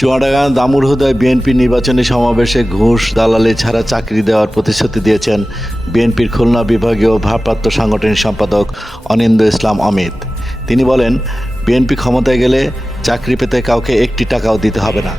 Chuadanga দামুড়হুদায় BNP নির্বাচনী সমাবেশে ঘুষ দালালি ছাড়া চাকরি দেওয়ার প্রতিশ্রুতি দিয়েছেন বিএনপির খুলনা বিভাগীয় ভারপ্রাপ্ত সাংগঠনিক সম্পাদক অনিন্দ্য ইসলাম অমিত। তিনি বলেন, বিএনপি ক্ষমতায় গেলে চাকরি পেতে কাউকে একটি টাকাও দিতে হবে না।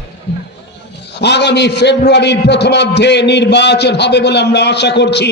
আগামী ফেব্রুয়ারির প্রথমার্ধে নির্বাচন হবে বলে আমরা আশা করছি।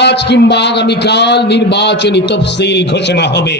আজ কিংবা আগামীকাল নির্বাচনী তফসিল ঘোষণা হবে।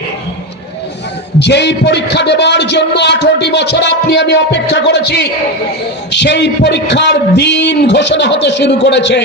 যেই পরীক্ষা দেবার জন্য 18টি বছর আপনি আমি অপেক্ষা করেছি, সেই পরীক্ষার দিন ঘোষণা হতে শুরু করেছে।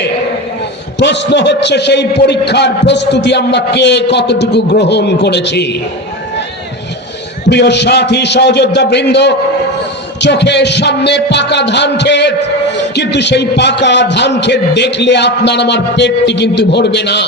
প্রশ্ন হচ্ছে, সেই পরীক্ষার প্রস্তুতি আমরা কে কতটুকু গ্রহণ করেছি। প্রিয় সাথী সহযোদ্ধা বৃন্দ, চোখের সামনে পাকা ধান ক্ষেত, কিন্তু সেই পাকা ধান ক্ষেত দেখলে আপনার আমার পেটটি কিন্তু ভরবে না।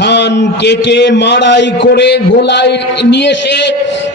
ধান কেটে মাড়াই করে গোলায় নিয়ে এসে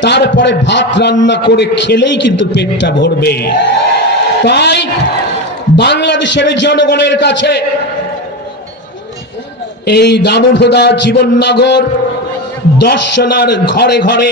তারপরে ভাত রান্না করে খেলেই কিন্তু পেটটা ভরবে। তাই বাংলাদেশের জনগণের কাছে এই দামোদর জীবননগর দর্শনার ঘরে ঘরে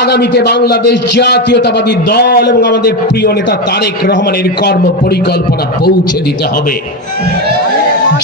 আগামীতে বাংলাদেশ জাতীয়তাবাদী দল এবং আমাদের প্রিয় নেতা তারেক রহমানের কর্ম পরিকল্পনা পৌঁছে দিতে হবে,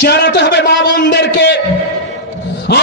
জানাতে হবে মা বোনদেরকে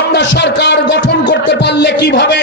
আমরা সরকার গঠন করতে পারলে কিভাবে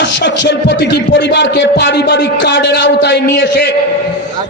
অসচ্ছল প্রতিটি পরিবারকে পারিবারিক কার্ডের আওতায় নিয়ে এসে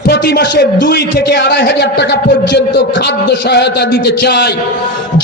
প্রতি মাসে 2 থেকে 2,500 টাকা পর্যন্ত খাদ্য সহায়তা দিতে চাই,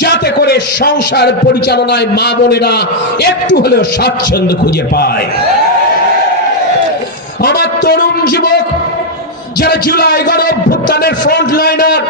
যাতে করে সংসার পরিচালনায় মা বোনেরা একটু হলেও স্বাচ্ছন্দ্য খুঁজে পায়। আমার তরুণ যুবক যারা জুলাই গণ অভ্যুত্থানের ফ্রন্ট লাইনার,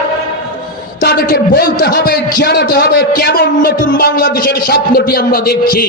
তাদেরকে বলতে হবে, জানাতে হবে কেমন নতুন বাংলাদেশের স্বপ্নটি আমরা দেখছি।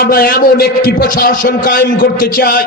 আমরা এমন একটি প্রশাসন কায়েম করতে চাই,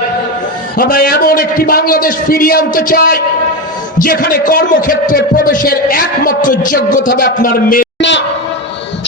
আমরা এমন একটি বাংলাদেশ ফিরিয়ে আনতে চাই যেখানে কর্মক্ষেত্রে প্রবেশের একমাত্র যোগ্যতা হবে আপনার মেধা না।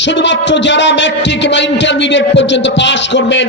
শুধুমাত্র যারা ম্যাট্রিক বা ইন্টারমিডিয়েট পর্যন্ত পাশ করবেন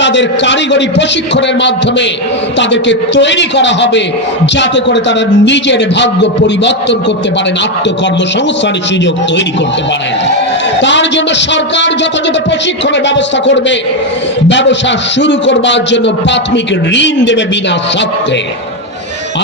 তাদের কারিগরি প্রশিক্ষণের মাধ্যমে তাদেরকে তৈরি করা হবে, যাতে করে তারা নিজের ভাগ্য পরিবর্তন করতে পারেন, আত্মকর্মসংস্থানের সুযোগ তৈরি করতে পারেন। তার জন্য সরকার যথাযথ প্রশিক্ষণের ব্যবস্থা করবে, ব্যবসা শুরু করবার জন্য প্রাথমিক ঋণ দেবে বিনা শর্তে।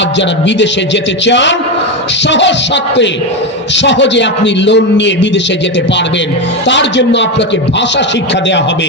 আজ যারা বিদেশে যেতে চান, সহজ শর্তে সহজে আপনি লোন নিয়ে বিদেশে যেতে পারবেন। তার জন্য আপনাকে ভাষা শিক্ষা দেওয়া হবে,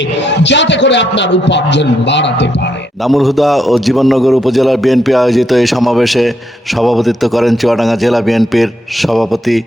যাতে করে আপনার উপার্জন বাড়াতে পারে। দামুড়হুদা ও জীবননগর উপজেলার বিএনপি আয়োজিত এই সমাবেশে সভাপতিত্ব করেন চুয়াডাঙ্গা জেলা বিএনপির সভাপতি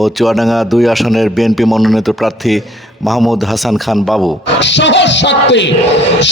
ও চুয়াডাঙ্গা 2 আসনের বিএনপি মনোনীত প্রার্থী মাহমুদ হাসান খান বাবু। সহজ শর্তে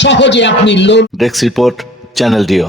সহজে আপনি loan. Desk report, channel deo.